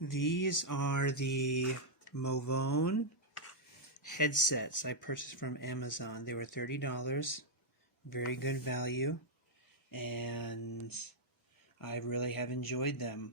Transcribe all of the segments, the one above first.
These are the MOVONE headsets I purchased from Amazon. They were $30, very good value, and I really have enjoyed them.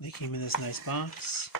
They came in this nice box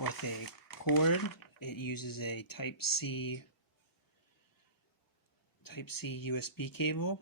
with a cord. It uses a Type-C USB cable.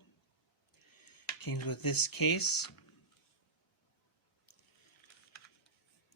Came with this case.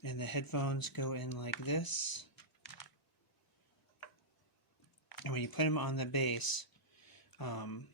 And the headphones go in like this. And when you put them on the base, and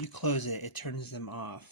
you close it, it turns them off,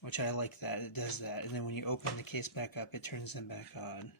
which I like that. It does that. And then when you open the case back up, it turns them back on.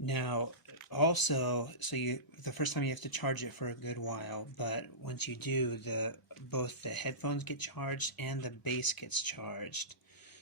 Now, also, the first time you have to charge it for a good while, but once you do, both the headphones get charged and the base gets charged.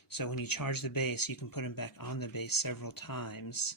So when you charge the base, you can put them back on the base several times,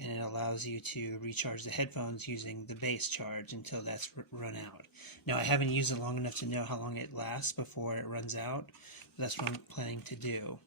and it allows you to recharge the headphones using the base charge until that's run out. Now, I haven't used it long enough to know how long it lasts before it runs out, but that's what I'm planning to do.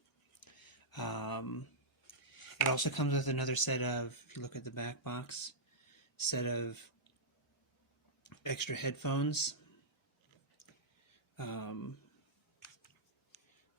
It also comes with another set of, if you look at the back box, set of extra headphones.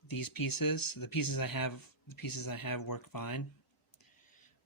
These pieces, the pieces I have work fine,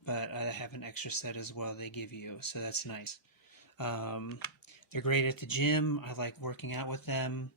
but I have an extra set as well they give you, so that's nice. They're great at the gym. I like working out with them.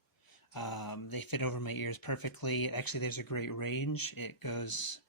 They fit over my ears perfectly. Actually, there's a great range. It goes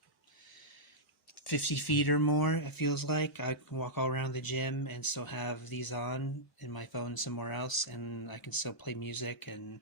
50 feet or more, it feels like. I can walk all around the gym and still have these on and my phone somewhere else, and I can still play music and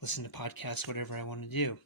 listen to podcasts, whatever I want to do.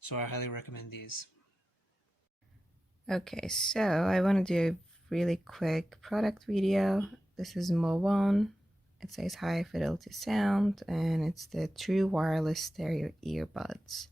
So I highly recommend these. Okay, so I want to do a really quick product video. This is MOVONE. It says high fidelity sound, and it's the true wireless stereo earbuds.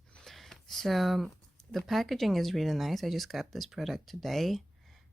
So the packaging is really nice. I just got this product today.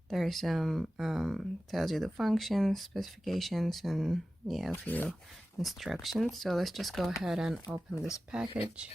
There's some tells you the functions, specifications, and yeah, a few instructions. So let's just go ahead and open this package.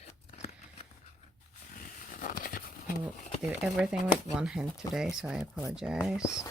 I'll do everything with one hand today, so I apologize.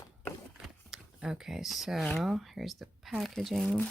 Okay, so here's the packaging.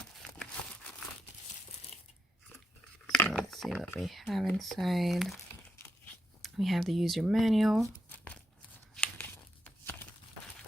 So let's see what we have inside. We have the user manual.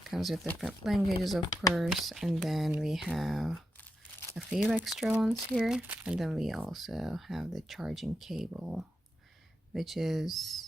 Comes with different languages, of course, and then we have a few extra ones here, and then we also have the charging cable, which is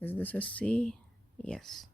this a C? Yes,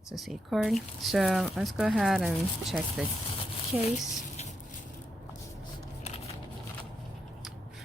it's a C cord. So let's go ahead and check the case.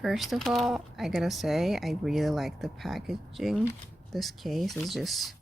First of all, I gotta say, I really like the packaging. This case is just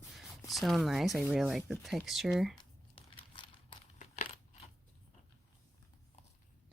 so nice. I really like the texture.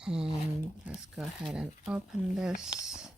And let's go ahead and open this.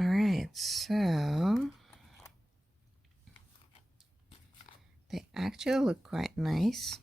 Alright, so they actually look quite nice.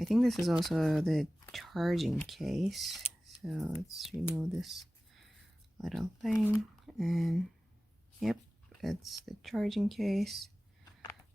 I think this is also the charging case. So let's remove this little thing, and yep, it's the charging case.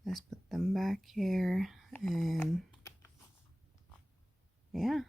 Let's put them back here, and yeah,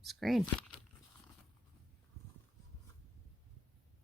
it's great.